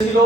ছিল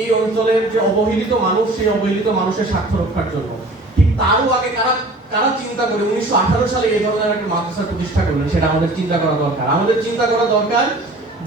এই অঞ্চলের যে অবহেলিত মানুষ, সেই অবহেলিত মানুষের স্বার্থ রক্ষার জন্য। ঠিক তারও আগে কারা কারা চিন্তা করে 1918 সালে এই ধরনের একটা মাদ্রাসা প্রতিষ্ঠা করলেন, সেটা আমাদের চিন্তা করা দরকার। আমাদের চিন্তা করা দরকার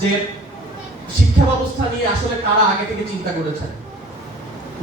যে শিক্ষা ব্যবস্থা নিয়ে আসলে কারা আগে থেকে চিন্তা করেছেন।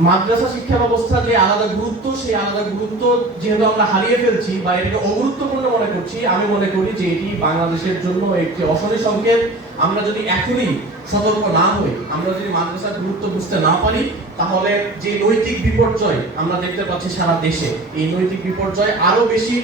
মাদ্রাসা শিক্ষা ব্যবস্থা যে আলাদা গুরুত্ব, সেই আলাদা গুরুত্ব যেহেতু আমরা হারিয়ে ফেলছি বা এটাকে অগুরুত্বপূর্ণ মনে করছি, আমি মনে করি যে এটি বাংলাদেশের জন্য একটি অশনি সংকেত। আমরা যদি এখনই সতর্ক না হই, আমরা যদি মাদ্রাসার গুরুত্ব বুঝতে না পারি, তাহলে যে নৈতিক বিপর্যয় আমরা দেখতে পাচ্ছি সারা দেশে, এই নৈতিক বিপর্যয় আরো বেশি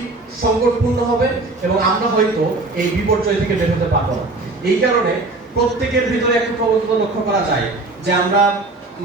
সংকটপূর্ণ হবে এবং আমরা হয়তো এই বিপর্যয় থেকে বের হতে পারবো না। এই কারণে প্রত্যেকের ভিতরে একটা প্রবণতা লক্ষ্য করা যায় যে আমরা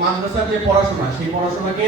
মাদ্রাসার যে পড়াশোনা, সেই পড়াশোনাকে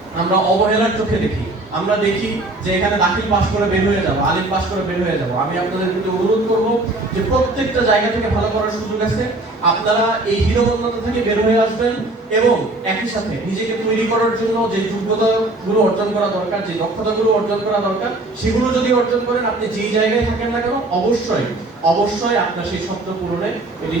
আমরা অবহেলার চোখে দেখি। আমরা দেখি যে এখানে দাখিল পাস করে বের হয়ে যাবো, আলিম পাস করে বের হয়ে যাবো। আমি আপনাদের প্রতি অনুরোধ করব যে প্রত্যেকটা জায়গা থেকে ভালো করার সুযোগ আছে। আপনারা এই হীনবন্যতা থেকে বের হয়ে আসবেন এবং একই সাথে নিজেকে তৈরি করার জন্য যে যোগ্যতাগুলো অর্জন করা দরকার, যে দক্ষতাগুলো অর্জন করা দরকার, সেগুলো যদি অর্জন করেন, আপনি যেই জায়গায় থাকেন না কেন, অবশ্যই অবশ্যই আপনার সেই স্বপ্ন পূরণে এটি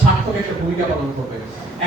সার্থক একটা ভূমিকা পালন করবে।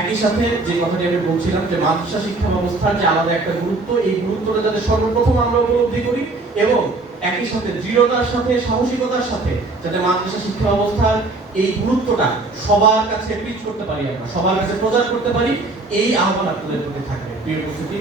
একই সাথে যে কথাটি আমি বলছিলাম যে মাদ্রাসা শিক্ষা ব্যবস্থার যে আলাদা একটা গুরুত্ব, এই গুরুত্বটা যাতে সর্বপ্রথম আমরা উপলব্ধি করি এবং একই সাথে দৃঢ়তার সাথে, সাহসিকতার সাথে যাতে মাদ্রাসা শিক্ষা ব্যবস্থার এই গুরুত্বটা সবার কাছে পিচ করতে পারি, আমরা সবার কাছে প্রচার করতে পারি, এই আহ্বান আপনাদের প্রতি থাকবে। প্রিয় উপস্থিতি,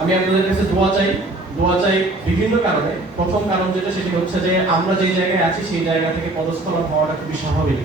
আমি আপনাদের কাছে দোয়া চাই বিভিন্ন কারণে। প্রথম কারণ যেটা, সেটি হচ্ছে যে আমরা যে জায়গায় আছি সেই জায়গা থেকে পদস্খলন হওয়াটা খুবই স্বাভাবিক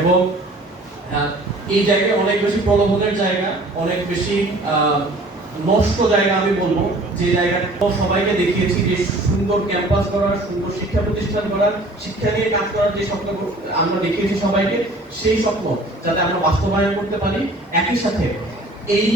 এবং এই জায়গায় অনেক বেশি প্রলোভনের জায়গা, অনেক বেশি নষ্ট জায়গা আমি বলবো, যে জায়গাটা সবাইকে দেখিয়েছি যে সুন্দর ক্যাম্পাস করার, সুন্দর শিক্ষা প্রতিষ্ঠান করার, শিক্ষা নিয়ে কাজ করার যে স্বপ্ন আমরা দেখিয়েছি সবাইকে, সেই স্বপ্ন যাতে আমরা বাস্তবায়ন করতে পারি। একই সাথে এই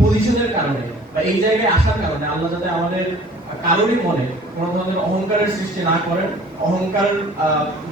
পজিশনের কারণে বা এই জায়গায় আসার কারণে আল্লাহ যাতে আমাদের কারোরই মনে কোনো ধরনের অহংকারের সৃষ্টি না করেন। অহংকার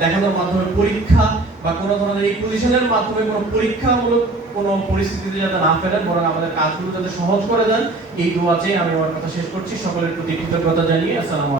দেখানোর মাধ্যমে পরীক্ষা বা কোনো ধরনের এই পজিশনের মাধ্যমে কোনো পরীক্ষামূলক কোনো পরিস্থিতিতে যাতে না ফেলেন, বরং আমাদের কাজগুলো যাতে সহজ করে দেন, এই দোয়া চেয়ে আমি আমার কথা শেষ করছি। সকলের প্রতি কৃতজ্ঞতা জানিয়ে আসসালামু আলাইকুম।